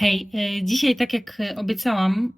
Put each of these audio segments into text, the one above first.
Hej, dzisiaj, tak jak obiecałam,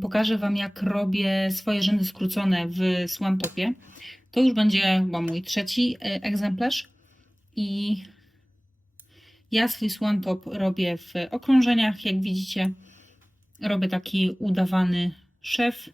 pokażę Wam, jak robię swoje rzędy skrócone w Słantopie. To już będzie chyba mój trzeci egzemplarz i ja swój Słantop robię w okrążeniach. Jak widzicie, robię taki udawany szef.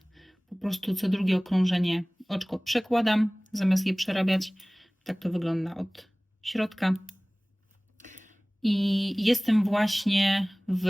Po prostu co drugie okrążenie oczko przekładam, zamiast je przerabiać. Tak to wygląda od środka. I jestem właśnie w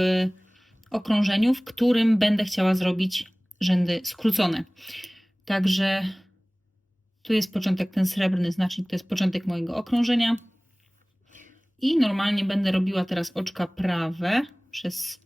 okrążeniu, w którym będę chciała zrobić rzędy skrócone. Także tu jest początek, ten srebrny znacznik to jest początek mojego okrążenia. I normalnie będę robiła teraz oczka prawe przez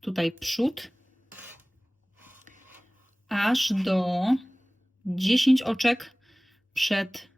tutaj przód, aż do 10 oczek przed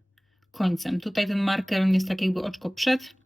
końcem. Tutaj ten marker jest tak jakby oczko przed,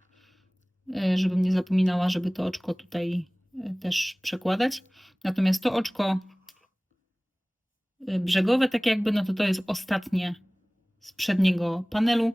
żebym nie zapominała, żeby to oczko tutaj też przekładać. Natomiast to oczko brzegowe, tak jakby, no to jest ostatnie z przedniego panelu,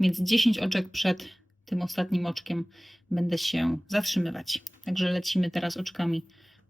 więc 10 oczek przed tym ostatnim oczkiem będę się zatrzymywać. Także lecimy teraz oczkami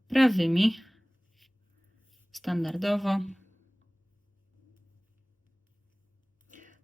prawymi, standardowo.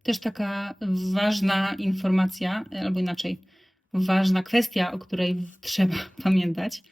Też taka ważna informacja, albo inaczej, ważna kwestia, o której trzeba pamiętać.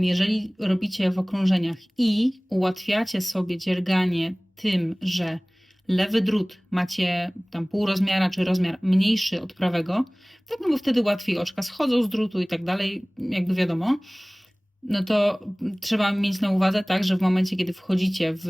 Jeżeli robicie w okrążeniach i ułatwiacie sobie dzierganie tym, że lewy drut macie tam pół rozmiara czy rozmiar mniejszy od prawego, tak, no bo wtedy łatwiej oczka schodzą z drutu i tak dalej, jakby wiadomo, no to trzeba mieć na uwadze tak, że w momencie, kiedy wchodzicie w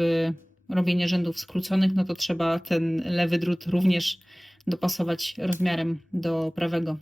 robienie rzędów skróconych, no to trzeba ten lewy drut również dopasować rozmiarem do prawego,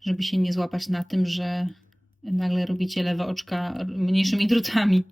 żeby się nie złapać na tym, że nagle robicie lewe oczka mniejszymi drutami.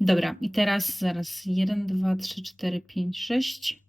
Dobra, i teraz zaraz 1, 2, 3, 4, 5, 6,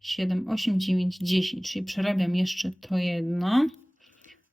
7, 8, 9, 10, czyli przerabiam jeszcze to jedno,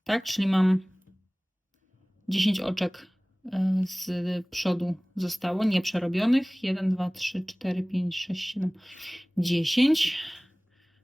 tak, czyli mam 10 oczek z przodu zostało nieprzerobionych. 1, 2, 3, 4, 5, 6, 7, 10.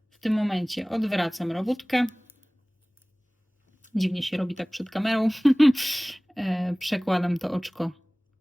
W tym momencie odwracam robótkę. Dziwnie się robi tak przed kamerą. Przekładam to oczko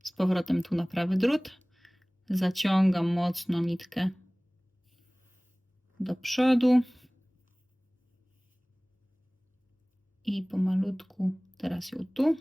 z powrotem tu na prawy drut. Zaciągam mocno nitkę do przodu. I pomalutku teraz ją tu.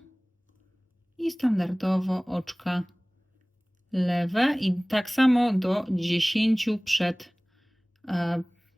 I standardowo oczka lewe. I tak samo do 10 przed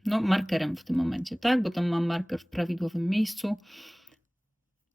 no, markerem w tym momencie, tak? Bo tam mam marker w prawidłowym miejscu.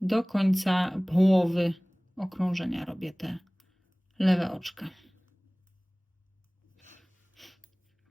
Do końca połowy okrążenia robię te lewe oczka.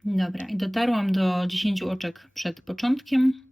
Dobra, i dotarłam do 10 oczek przed początkiem.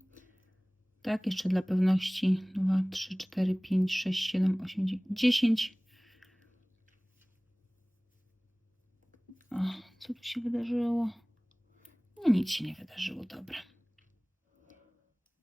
Tak, jeszcze dla pewności 2, 3, 4, 5, 6, 7, 8, 9, 10. O, co tu się wydarzyło? No nic się nie wydarzyło, dobra.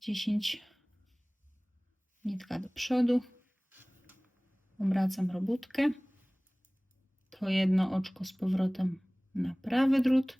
10. Nitka do przodu. Obracam robótkę. To jedno oczko z powrotem na prawy drut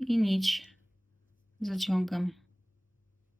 i nić zaciągam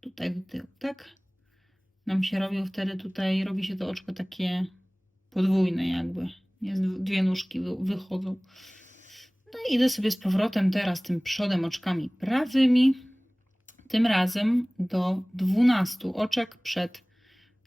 tutaj do tyłu, tak? Nam się robią wtedy tutaj, robi się to oczko takie podwójne jakby. Jest dwie nóżki wychodzą. No i idę sobie z powrotem teraz tym przodem oczkami prawymi. Tym razem do 12 oczek przed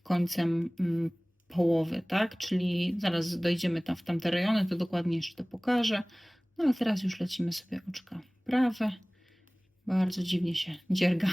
końcem połowy, tak? Czyli zaraz dojdziemy tam w tamte rejony, to dokładnie jeszcze to pokażę. No a teraz już lecimy sobie oczka prawe. Bardzo dziwnie się dzierga,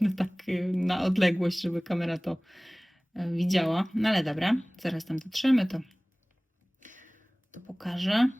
no tak na odległość, żeby kamera to widziała. No ale dobra, zaraz tam dotrzemy, to pokażę.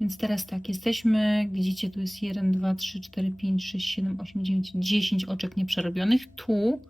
Więc teraz tak, jesteśmy, widzicie, tu jest 1, 2, 3, 4, 5, 6, 7, 8, 9, 10 oczek nieprzerobionych. Tu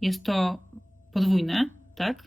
jest to podwójne, tak?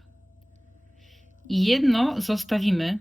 I jedno zostawimy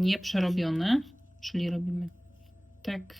nieprzerobione, czyli robimy tak,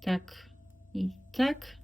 tak i tak.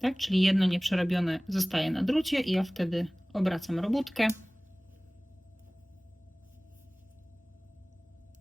Tak, czyli jedno nieprzerobione zostaje na drucie i ja wtedy obracam robótkę.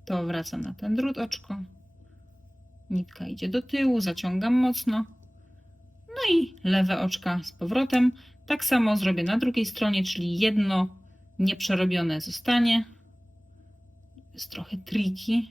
To wracam na ten drut oczko. Nitka idzie do tyłu, zaciągam mocno. No No i lewe oczka z powrotem. Tak samo zrobię na drugiej stronie, czyli jedno nieprzerobione zostanie. Jest trochę tricky,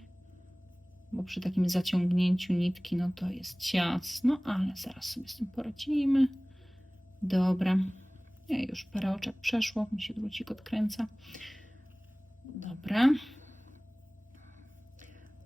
bo przy takim zaciągnięciu nitki, no to jest ciasno, ale zaraz sobie z tym poradzimy. Dobra. Już parę oczek przeszło, mi się drucik odkręca. Dobra.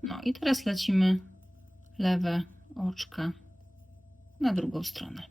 No i teraz lecimy lewe oczka na drugą stronę.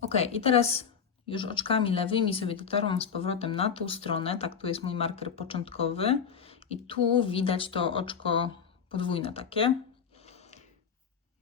Ok, i teraz już oczkami lewymi sobie dotarłam z powrotem na tą stronę. Tak, tu jest mój marker początkowy. I tu widać to oczko podwójne takie.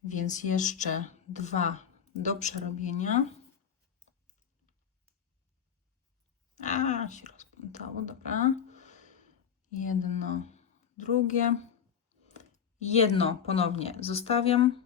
Więc jeszcze 2 do przerobienia. Się rozplątało, dobra. Jedno, drugie. Jedno ponownie zostawiam.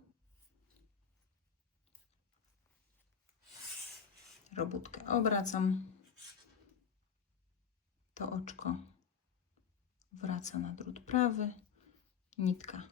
Robótkę obracam. To oczko wraca na drut prawy. Nitka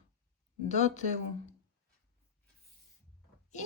do tyłu. I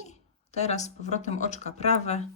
teraz z powrotem oczka prawe.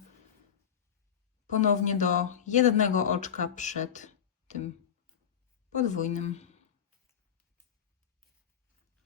Ponownie do jednego oczka przed tym podwójnym.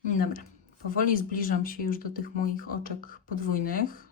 Dobra, powoli zbliżam się już do tych moich oczek podwójnych.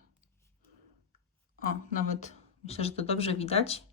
O, nawet myślę, że to dobrze widać.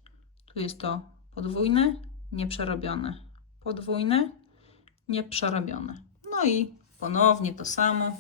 Tu jest to podwójne, nieprzerobione. Podwójne, nieprzerobione. No i ponownie to samo.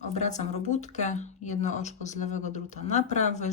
Obracam robótkę. Jedno oczko z lewego druta na prawy,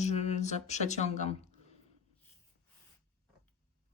przeciągam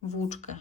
włóczkę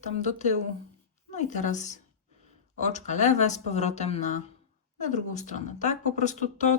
tam do tyłu. No i teraz oczka lewe z powrotem na drugą stronę. Tak, po prostu to,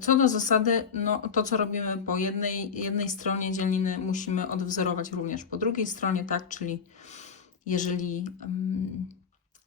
co do zasady, no to, co robimy po jednej stronie dzielniny, musimy odwzorować również po drugiej stronie, tak, czyli jeżeli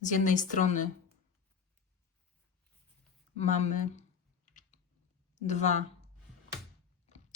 z jednej strony mamy 2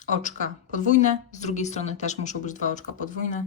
oczka podwójne, z drugiej strony też muszą być 2 oczka podwójne.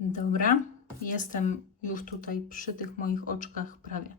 Dobra, jestem już tutaj przy tych moich oczkach prawie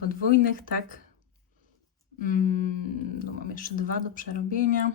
podwójnych, tak. No mam jeszcze 2 do przerobienia.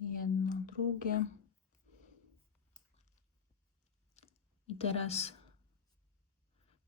Jedno, drugie. I teraz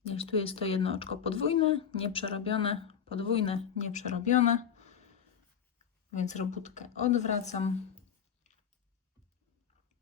gdzieś tu jest to jedno oczko podwójne, nieprzerobione, podwójne, nieprzerobione. Więc robótkę odwracam.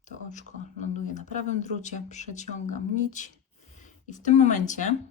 To oczko ląduje na prawym drucie, przeciągam nić. I w tym momencie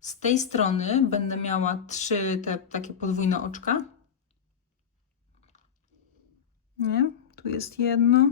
z tej strony będę miała 3 te takie podwójne oczka. Nie? Tu jest jedno,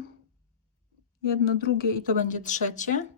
drugie i to będzie trzecie.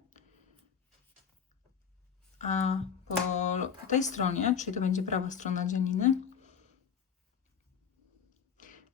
A po tej stronie, czyli to będzie prawa strona dzieliny,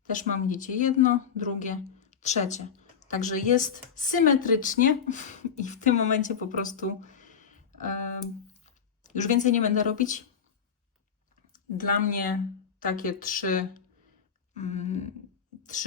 też mam, widzicie, jedno, drugie, trzecie. Także jest symetrycznie i w tym momencie po prostu już więcej nie będę robić. Dla mnie takie 3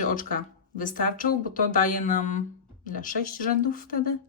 oczka wystarczą, bo to daje nam ile? 6 rzędów wtedy?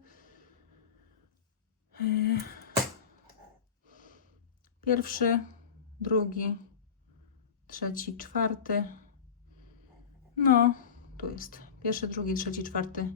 Pierwszy, drugi, trzeci, czwarty. No, tu jest pierwszy, drugi, trzeci, czwarty,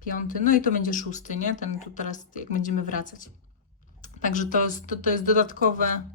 piąty. No i to będzie 6, nie? Ten tu teraz, jak będziemy wracać. Także to jest dodatkowe.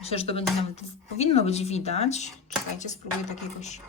Myślę, że to będzie nawet, powinno być widać. Czekajcie, spróbuję takiegoś.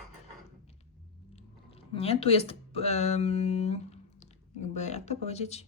Nie, tu jest jakby, jak to powiedzieć?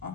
O,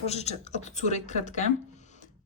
pożyczę od córek kredkę.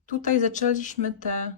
Tutaj zaczęliśmy te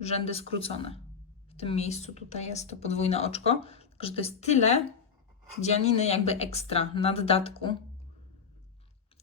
rzędy skrócone. W tym miejscu tutaj jest to podwójne oczko. Także to jest tyle dzianiny jakby ekstra, naddatku,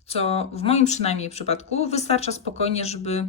co w moim przynajmniej przypadku wystarcza spokojnie, żeby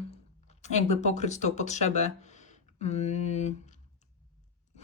jakby pokryć tą potrzebę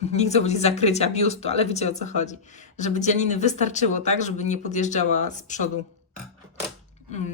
nie chcę powiedzieć zakrycia biustu, ale wiecie, o co chodzi. Żeby dzianiny wystarczyło, tak, żeby nie podjeżdżała z przodu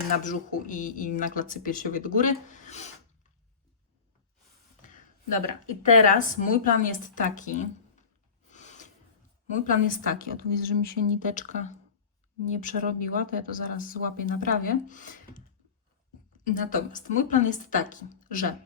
na brzuchu i na klatce piersiowej do góry. Dobra, i teraz mój plan jest taki, Mój plan jest taki, o tu widzę, że mi się niteczka nie przerobiła, to ja to zaraz złapię, naprawię. Natomiast mój plan jest taki, że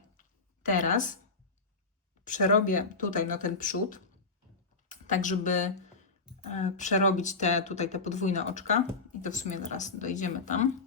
teraz przerobię tutaj na ten przód, tak żeby przerobić tutaj te podwójne oczka i to w sumie zaraz dojdziemy tam.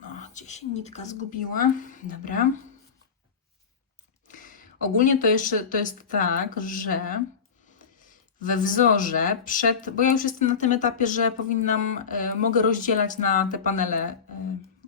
No, gdzie się nitka zgubiła. Dobra. Ogólnie to jest tak, że we wzorze bo ja już jestem na tym etapie, że mogę rozdzielać na te panele.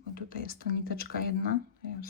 O, tutaj jest ta niteczka jedna.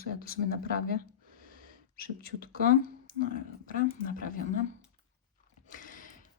Ja to sobie naprawię szybciutko. No dobra, naprawione.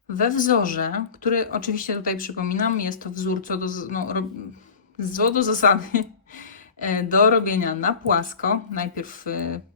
We wzorze, który oczywiście tutaj przypominam, jest to wzór co do zasady do robienia na płasko. Najpierw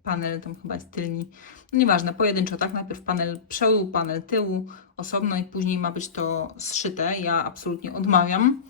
panel, tam chyba jest tylni, no nieważne, pojedynczo, tak? Najpierw panel przodu, panel tyłu, osobno i później ma być to zszyte. Ja absolutnie odmawiam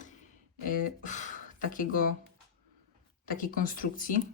takiej konstrukcji,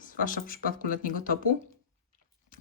zwłaszcza w przypadku letniego topu.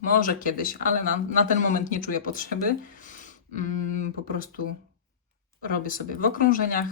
Może kiedyś, ale na ten moment nie czuję potrzeby. Po prostu robię sobie w okrążeniach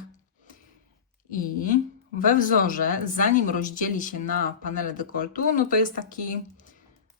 i we wzorze, zanim rozdzieli się na panele dekoltu, no to jest taki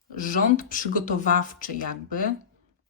rząd przygotowawczy jakby.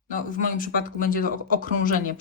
No, w moim przypadku będzie to okrążenie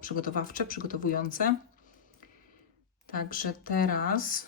przygotowawcze, przygotowujące. Także teraz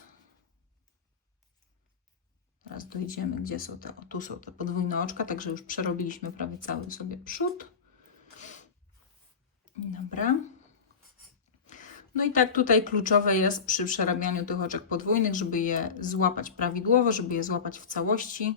dojdziemy, gdzie są tu są te podwójne oczka, także już przerobiliśmy prawie cały sobie przód. Dobra. No i tak tutaj kluczowe jest przy przerabianiu tych oczek podwójnych, żeby je złapać prawidłowo, żeby je złapać w całości,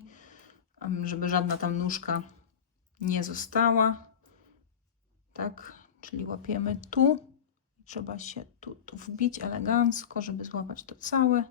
żeby żadna tam nóżka nie została. Tak, czyli łapiemy tu. Trzeba się tu wbić elegancko, żeby złapać to całe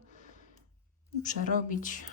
i przerobić.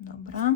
Dobra.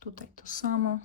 Tutaj to samo.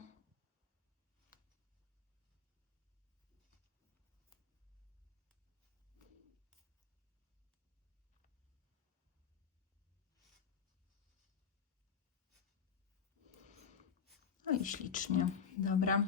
No i ślicznie. Dobra.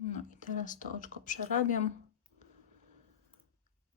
No i teraz to oczko przerabiam.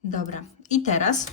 Dobra. I teraz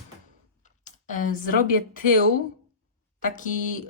zrobię tył taki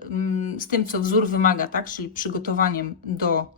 z tym, co wzór wymaga, tak? Czyli przygotowaniem do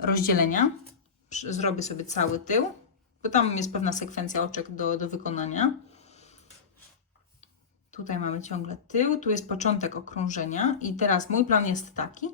rozdzielenia. Zrobię sobie cały tył, bo tam jest pewna sekwencja oczek do wykonania. Tutaj mamy ciągle tył, tu jest początek okrążenia i teraz mój plan jest taki,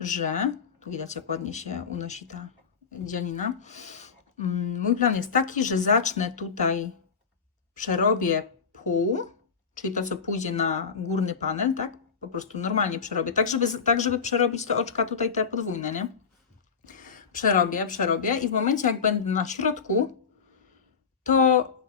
że tu widać, jak ładnie się unosi ta dzielina. Mój plan jest taki, że zacznę tutaj, przerobię pół, czyli to, co pójdzie na górny panel, tak? Po prostu normalnie przerobię, tak żeby przerobić te oczka tutaj, te podwójne, nie? Przerobię i w momencie, jak będę na środku, to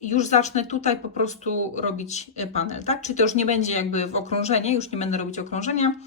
już zacznę tutaj po prostu robić panel, tak? Czyli to już nie będzie jakby w okrążenie, już nie będę robić okrążenia,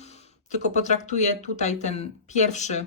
tylko potraktuję tutaj ten pierwszy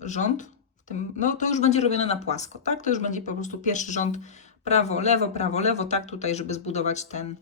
rząd, no to już będzie robione na płasko, tak? To już będzie po prostu pierwszy rząd prawo, lewo, tak? Tutaj, żeby zbudować ten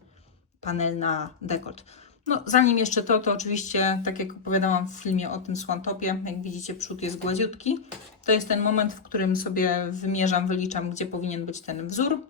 panel na dekolt. No, zanim jeszcze to oczywiście, tak jak opowiadałam w filmie o tym słantopie, jak widzicie, przód jest gładziutki. To jest ten moment, w którym sobie wymierzam, wyliczam, gdzie powinien być ten wzór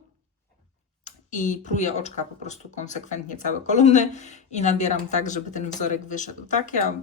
i pruję oczka po prostu konsekwentnie całe kolumny i nabieram tak, żeby ten wzorek wyszedł. Tak, ja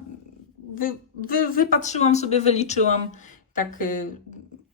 wypatrzyłam sobie, wyliczyłam tak,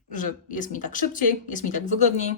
że jest mi tak szybciej, jest mi tak wygodniej,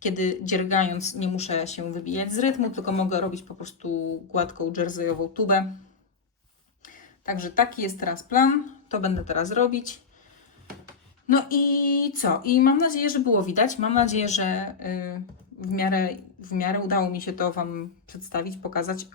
kiedy dziergając nie muszę się wybijać z rytmu, tylko mogę robić po prostu gładką jerseyową tubę. Także taki jest teraz plan, to będę teraz robić. No i co? I mam nadzieję, że było widać, mam nadzieję, że w miarę udało mi się to Wam przedstawić, pokazać,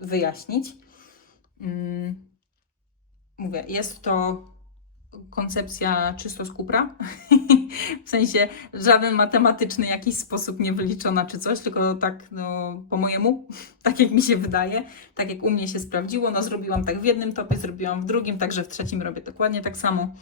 wyjaśnić. Mówię, jest to koncepcja czysto z kupra, w sensie żaden matematyczny jakiś sposób nie wyliczona czy coś, tylko tak no, po mojemu, tak jak mi się wydaje, tak jak u mnie się sprawdziło, no zrobiłam tak w jednym topie, zrobiłam w drugim, także w trzecim robię dokładnie tak samo.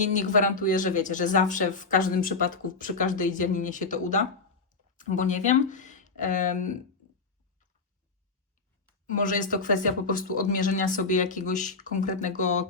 Nie gwarantuję, że wiecie, że zawsze w każdym przypadku, przy każdej dzielninie się to uda, bo nie wiem. Może jest to kwestia po prostu odmierzenia sobie jakiegoś konkretnego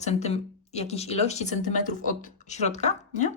jakiejś ilości centymetrów od środka, nie?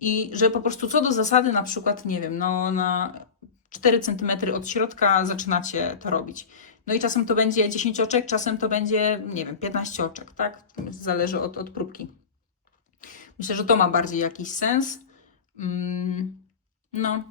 I że po prostu co do zasady, na przykład, nie wiem, no na 4 cm od środka zaczynacie to robić. No i czasem to będzie 10 oczek, czasem to będzie, nie wiem, 15 oczek, tak? Zależy od próbki. Myślę, że to ma bardziej jakiś sens. No,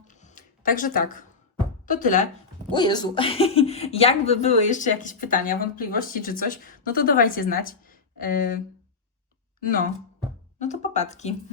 także tak. To tyle. O Jezu, jakby były jeszcze jakieś pytania, wątpliwości czy coś, no to dawajcie znać. No to papatki.